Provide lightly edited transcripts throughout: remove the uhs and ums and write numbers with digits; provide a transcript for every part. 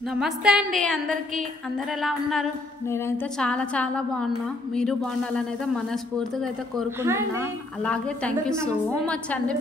నమస్తే అండి అందరికీ. అందరు ఎలా ఉన్నారు? నేనైతే చాలా బాగున్నా. మీరు బాగుండాలని అయితే మనస్ఫూర్తిగా అయితే కోరుకుంటున్నా. అలాగే థ్యాంక్ యూ సో మచ్ అండి.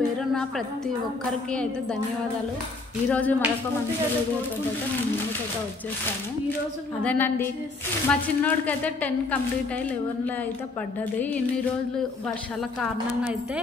పేరున్న ప్రతి ఒక్కరికి అయితే ధన్యవాదాలు. ఈరోజు మరొక మంచి వీడియోతో అయితే నేను ముందుకైతే వచ్చేసాను. అదేనండి, మా చిన్నోడికి అయితే 10 కంప్లీట్ అయ్యి 11లో అయితే పడ్డది. ఇన్ని రోజులు వర్షాల కారణంగా అయితే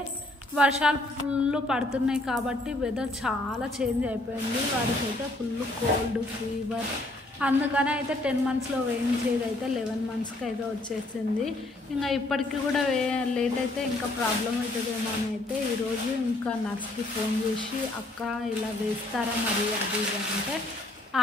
వర్షాలు ఫుల్ పడుతున్నాయి కాబట్టి వెదర్ చాలా చేంజ్ అయిపోయింది. వాడికి అయితే ఫుల్ కోల్డ్ ఫీవర్, అందుకనే అయితే 10 మంత్స్లో వేయించేది అయితే 11 మంత్స్కి అయితే వచ్చేసింది. ఇంకా ఇప్పటికీ కూడా లేట్ అయితే ఇంకా ప్రాబ్లం అవుతుందేమో అని అయితే ఈరోజు ఇంకా నర్స్కి ఫోన్ చేసి అక్క ఇలా వేస్తారా మరి అది ఇది అంటే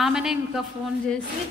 ఆమెనే ఇంకా ఫోన్ చేసి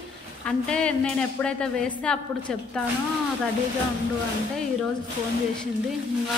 అంటే నేను ఎప్పుడైతే వేస్తే అప్పుడు చెప్తాను రెడీగా ఉండు అంటే ఈరోజు ఫోన్ చేసింది. ఇంకా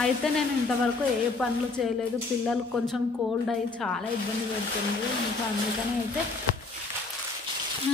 అయితే నేను ఇంతవరకు ఏ పనులు చేయలేదు. పిల్లలు కొంచెం కోల్డ్ అయ్యి చాలా ఇబ్బంది పెడుతుంది. ఇంకా అందుకని అయితే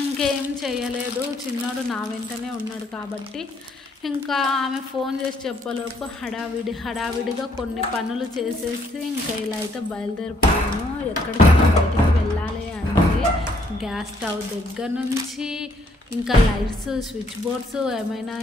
ఇంకేం చేయలేదు. చిన్నోడు నా వెంటనే ఉన్నాడు కాబట్టి ఇంకా ఆమె ఫోన్ చేసి చెప్పలోపు హడావిడిగా కొన్ని పనులు చేసేసి ఇంకా ఇలా అయితే బయలుదేరిపోయాను. ఎక్కడికైనా బయటికి వెళ్ళాలి అంటే గ్యాస్ స్టవ్ దగ్గర నుంచి ఇంకా లైట్స్, స్విచ్ బోర్డ్స్ ఏమైనా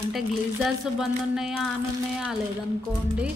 అంటే గ్లీజర్స్ బంద్ ఉన్నాయా ఆన్ ఉన్నాయా లేదనుకోండి,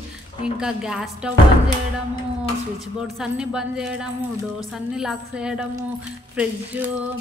ఇంకా గ్యాస్ స్టవ్ బంద్ చేయడము, స్విచ్ బోర్డ్స్ అన్నీ బంద్ చేయడము, డోర్స్ అన్నీ లాక్ చేయడము, ఫ్రిడ్జ్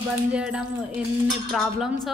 బంద్ చేయడము, ఎన్ని ప్రాబ్లమ్స్.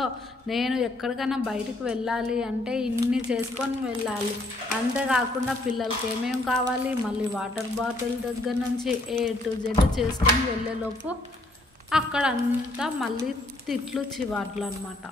నేను ఎక్కడికైనా బయటికి వెళ్ళాలి అంటే ఇన్ని చేసుకొని వెళ్ళాలి. అంతేకాకుండా పిల్లలకి ఏమేమి కావాలి, మళ్ళీ వాటర్ బాటిల్ దగ్గర నుంచి A to Z చేసుకొని వెళ్ళేలోపు అక్కడ అంతా మళ్ళీ తిట్లు చివాట్లు అనమాట.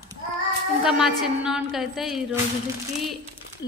ఇంకా మా చిన్నోనికి అయితే ఈ రోజుకి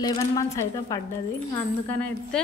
11 మంత్స్ అయితే పడ్డది. అందుకని అయితే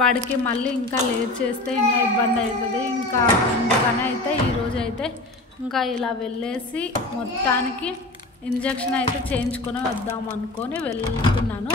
వాడికి మళ్ళీ ఇంకా లేట్ చేస్తే ఇంకా ఇబ్బంది అవుతుంది. ఇంకా అందుకని అయితే ఈరోజు అయితే ఇంకా ఇలా వెళ్ళేసి మొత్తానికి ఇంజక్షన్ అయితే చేయించుకొని వద్దాం అనుకొని వెళ్తున్నాను.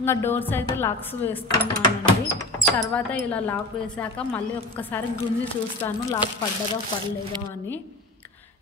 ఇంకా డోర్స్ అయితే లాక్స్ వేస్తున్నానండి. తర్వాత ఇలా లాక్ వేసాక మళ్ళీ ఒక్కసారి గుంజి చూస్తాను లాక్ పడ్డదో పడలేదో అని.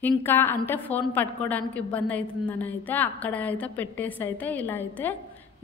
ఇంకా అంటే ఫోన్ పట్టుకోవడానికి ఇబ్బంది అవుతుందని అయితే అక్కడ అయితే పెట్టేసి అయితే ఇలా అయితే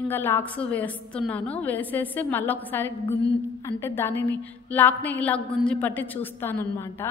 ఇంకా లాక్స్ వేస్తున్నాను. వేసేసి మళ్ళీ ఒకసారి అంటే దానిని లాక్ని ఇలా గుంజి పట్టి చూస్తానన్నమాట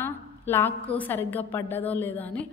లాక్ సరిగ్గా పడ్డదో లేదో అని.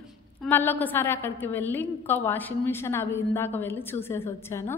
మళ్ళీ ఒకసారి అక్కడికి వెళ్ళి ఇంకా వాషింగ్ మిషన్ అవి ఇందాక వెళ్ళి చూసేసి వచ్చాను.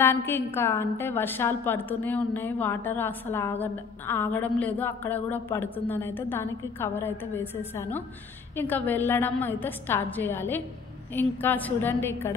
దానికి ఇంకా అంటే వర్షాలు పడుతూనే ఉన్నాయి, వాటర్ అసలు ఆగడం లేదు, అక్కడ కూడా పడుతుందని అయితే దానికి కవర్ అయితే వేసేసాను. ఇంకా వెళ్ళడం అయితే స్టార్ట్ చేయాలి. ఇంకా చూడండి ఇక్కడ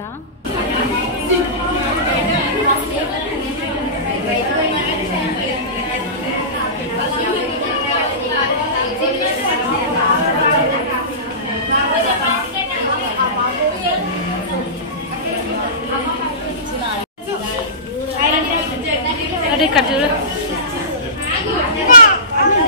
ఇక్కడ చూడు,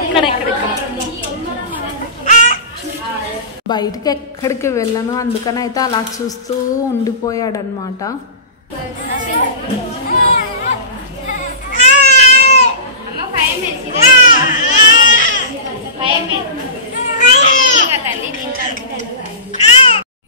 ఇక్కడ బయటికి ఎక్కడికి వెళ్ళను. అందుకని అయితే అలా చూస్తూ ఉండిపోయాడనమాట.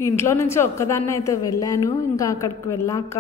ఇంట్లో నుంచి ఒక్కదాన్ని అయితే వెళ్ళాను. ఇంకా అక్కడికి వెళ్ళాక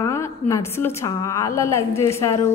నర్సులు చాలా లైక్ చేశారు,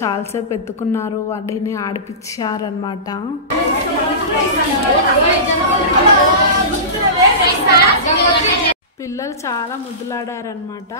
చాలాసేపు ఎత్తుకున్నారు, వాటిని ఆడిపించారనమాట. పిల్లలు చాలా ముద్దులాడారనమాట.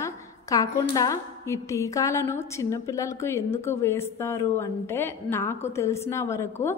కాకుండా ఈ టీకాలను చిన్నపిల్లలకు ఎందుకు వేస్తారు అంటే నాకు తెలిసిన వరకు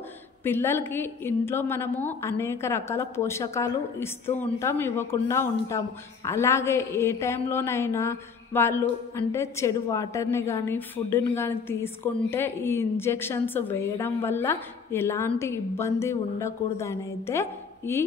పిల్లలకి ఇంట్లో మనము అనేక రకాల పోషకాలు ఇస్తూ ఉంటాం, ఇవ్వకుండా ఉంటాము. అలాగే ఏ టైంలోనైనా వాళ్ళు అంటే చెడు వాటర్ని కానీ ఫుడ్ని కానీ తీసుకుంటే ఈ ఇంజెక్షన్స్ వేయడం వల్ల ఎలాంటి ఇబ్బంది ఉండకూడదని అయితే ఈ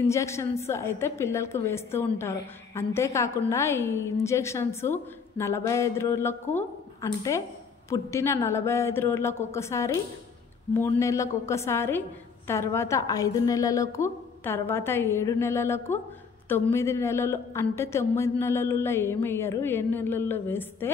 ఇంజెక్షన్స్ అయితే పిల్లలకు వేస్తూ ఉంటారు. అంతేకాకుండా ఈ ఇంజెక్షన్స్ 45 రోజులకు అంటే పుట్టిన 45 రోజులకు ఒకసారి, 3 నెలలకు ఒకసారి, తర్వాత 5 నెలలకు, తర్వాత 7 నెలలకు, 9 నెలలు అంటే 9 నెలలలో ఏమయ్యారు 7 నెలల్లో వేస్తే,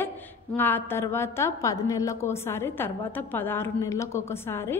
ఆ తర్వాత 10 నెలలకు ఒకసారి, తర్వాత 16 నెలలకు ఒకసారి,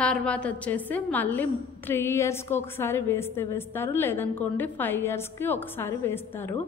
తర్వాత వచ్చేసి మళ్ళీ 3 ఇయర్స్కి ఒకసారి వేస్తారు, లేదనుకోండి 5 ఇయర్స్కి ఒకసారి వేస్తారు.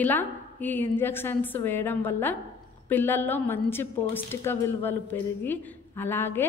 ఇలా ఈ ఇంజెక్షన్స్ వేయడం వల్ల పిల్లల్లో మంచి పౌష్టిక విలువలు పెరిగి అలాగే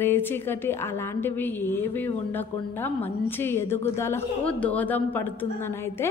రేచీకటి అలాంటివి ఏవి ఉండకుండా మంచి ఎదుగుదలకు దోహదం పడుతుందని అయితే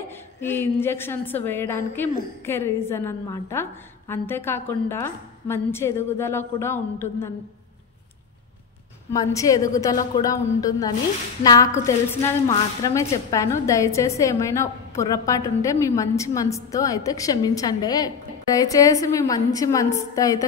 ఈ ఇంజెక్షన్స్ వేయడానికి ముఖ్య రీజన్ అన్నమాట. అంతేకాకుండా మంచి ఎదుగుదల కూడా ఉంటుందని నాకు తెలిసినది మాత్రమే చెప్పాను. దయచేసి ఏమైనా పొరపాటు ఉంటే మీ మంచి మనసుతో అయితే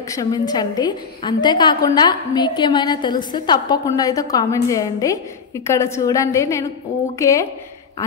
క్షమించండి. అంతేకాకుండా మీకేమైనా తెలిస్తే తప్పకుండా అయితే కామెంట్ చేయండి. ఇక్కడ చూడండి, నేను ఊకే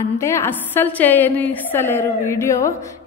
అంటే అస్సలు చేయనిస్తలేరు వీడియో.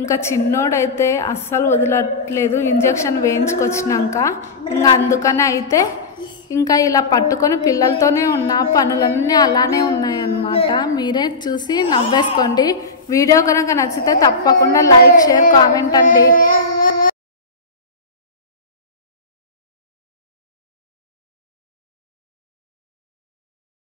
ఇంకా చిన్నోడైతే అస్సలు వదలట్లేదు ఇంజెక్షన్ వేయించుకొచ్చినాక. ఇంకా అందుకని అయితే ఇంకా ఇలా పట్టుకొని పిల్లలతోనే ఉన్న పనులన్నీ అలానే ఉన్నాయన్నమాట. మీరే చూసి నవ్వేసుకోండి. వీడియో కనుక నచ్చితే తప్పకుండా లైక్, షేర్, కామెంట్ అండి.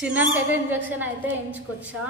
చిన్నకైతే ఇంజక్షన్ అయితే వేయించుకొచ్చా.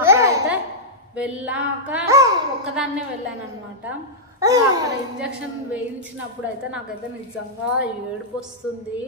అక్కడైతే వెళ్ళాక ఒక్కదాన్నే వెళ్ళాను అనమాట. అక్కడ ఇంజక్షన్ వేయించినప్పుడు అయితే నాకైతే నిజంగా ఏడుపు వస్తుంది.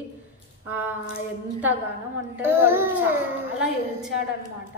ఎంతగానో అంటే వాడు చాలా ఏడ్చాడనమాట.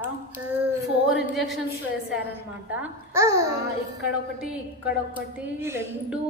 4 ఇంజక్షన్స్ వేశారనమాట. ఇక్కడొకటి 2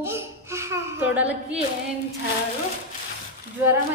తొడలకి వేయించారు. జ్వరం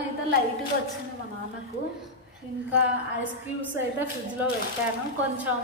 అయితే లైట్గా వచ్చింది మా నాన్నకు. ఇంకా ఐస్ క్యూబ్స్ అయితే ఫ్రిడ్జ్లో పెట్టాను. కొంచెం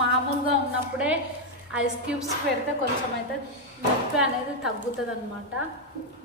మామూలుగా ఉన్నప్పుడే ఐస్ క్యూబ్స్ పెడితే కొంచెం అయితే నొప్పి అనేది తగ్గుతుంది అనమాట.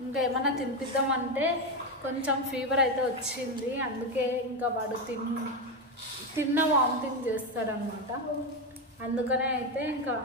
ఇంకా ఏమన్నా తినిపిద్దామంటే కొంచెం ఫీవర్ అయితే వచ్చింది. అందుకే ఇంకా వాడు తిన్న వామిటింగ్ చేస్తాడనమాట. అందుకనే అయితే ఇంకా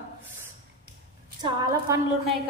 చాలా పనులు ఉన్నాయి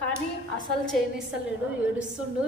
కానీ అసలు చేయనిస్తలేడు. ఏడుస్తుండు,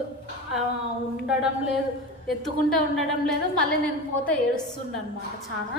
ఉండడం లేదు, ఎత్తుకుంటే ఉండడం లేదు. మళ్ళీ నేను పోతే ఏడుస్తుండు అనమాట చాలా.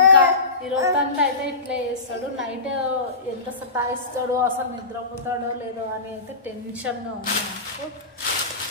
ఇంకా ఈరోజంతా అయితే ఇట్లే చేస్తాడు. నైట్ ఎంత సతాయిస్తాడో, అసలు నిద్రపోతాడో లేదో అని అయితే టెన్షన్గా ఉంది నాకు.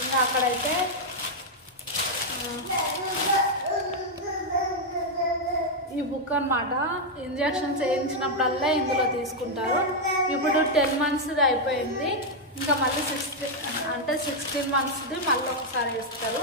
ఇంకా అక్కడైతే ఈ బుక్ అనమాట. ఇంజక్షన్స్ వేయించినప్పుడల్లా ఇందులో తీసుకుంటారు. ఇప్పుడు 10 monthsది అయిపోయింది. ఇంకా మళ్ళీ 16 monthsది మళ్ళీ ఒకసారి వేస్తారు.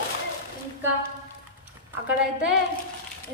ఇంకా అక్కడైతే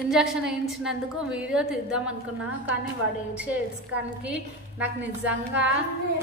ఇంజక్షన్ వేయించినందుకు వీడియో తీద్దాం అనుకున్నా, కానీ వాడు ఏడ్చే ఏడ్చడానికి నాకు నిజంగా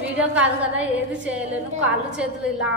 వీడియో కాదు కదా, ఏది చేయలేను. కాళ్ళు చేతులు ఇలా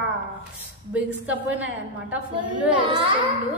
బిగుసుకపోయినాయి అనమాట. ఫుల్ ఏడుస్తుండు.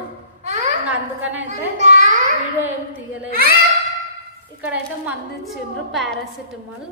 ఇంకా అందుకని అయితే వీడియో ఏం తీయలేదు. ఇక్కడైతే మందు ఇచ్చిండ్రు, పారాసిటమాల్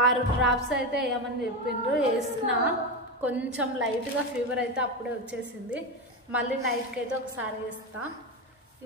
6 drops అయితే వేయమని చెప్పిండ్రు. వేసిన కొంచెం లైట్గా ఫీవర్ అయితే అప్పుడే వచ్చేసింది. మళ్ళీ నైట్కి అయితే ఒకసారి వేస్తా.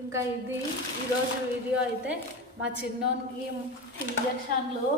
ఇంకా ఇది ఈరోజు వీడియో అయితే. మా చిన్నోనికి ఇంజక్షన్లు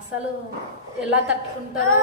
అసలు ఎలా తట్టుకుంటారో.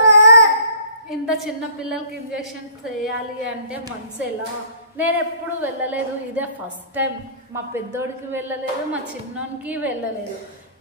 ఇంత చిన్న పిల్లలకి ఇంజక్షన్ చేయాలి అంటే మనసు ఎలా. నేను ఎప్పుడు వెళ్ళలేదు, ఇదే ఫస్ట్ టైం. మా పెద్దోడికి వెళ్ళలేదు, మా చిన్నోనికి వెళ్ళలేదు.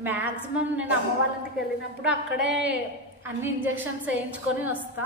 మ్యాక్సిమం నేను అమ్మ వాళ్ళ ఇంటికి వెళ్ళినప్పుడు అక్కడే అన్ని ఇంజక్షన్స్ వేయించుకొని వస్తా.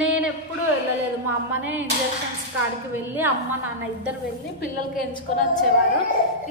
నేను ఎప్పుడు వెళ్ళలేదు. మా అమ్మనే ఇంజక్షన్స్ కాడికి వెళ్ళి, అమ్మ నాన్న ఇద్దరు వెళ్ళి పిల్లలకి వేయించుకొని వచ్చేవారు.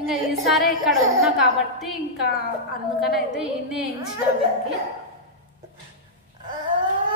ఇంకా ఈసారి ఇక్కడ ఉన్నా కాబట్టి ఇంకా అందుకని అయితే ఈయనే వేయించిన వీరికి.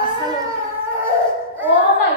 అసలు ఓ మై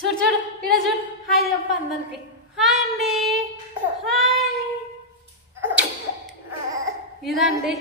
చూడు ఇక్కడ చూడు. హాయ్ చెప్ప అందరికి. హాయ్ అండి, హాయ్. ఇదండి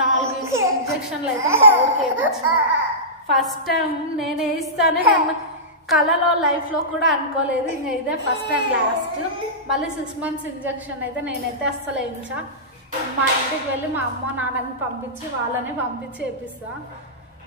4 ఇంజక్షన్లు అయితే మా ఊరికి వేయించిన. ఫస్ట్ టైం నేను వేయిస్తానే కళలో లైఫ్లో కూడా అనుకోలేదు. ఇంకా ఇదే ఫస్ట్ టైం లాస్ట్. మళ్ళీ 6 months ఇంజక్షన్ అయితే నేనైతే అస్సలు వేయించా. మా ఇంటికి వెళ్ళి మా అమ్మ నాన్నని పంపించి వాళ్ళని పంపించి వేపిస్తా.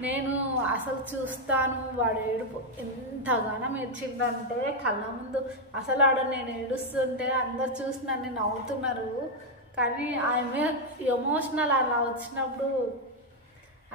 నేను అసలు చూస్తాను వాడు ఏడుపు ఎంతగానో ఏడ్చిందంటే కళ్ళ ముందు. అసలు ఆడ నేను ఏడుస్తుంటే అందరు చూసి నన్ను నవ్వుతున్నారు. కానీ ఆమె ఎమోషనల్ అలా వచ్చినప్పుడు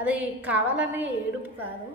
అది కావాలని ఏడుపు కాదు.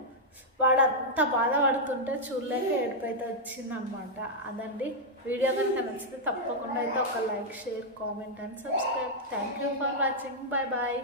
వాడు అంత బాధపడుతుంటే చూడలేక ఏడుపు అయితే వచ్చిందనమాట. అదండి వీడియో కనుక నచ్చితే తప్పకుండా అయితే ఒక like, share, comment and subscribe. Thank you for watching. Bye bye.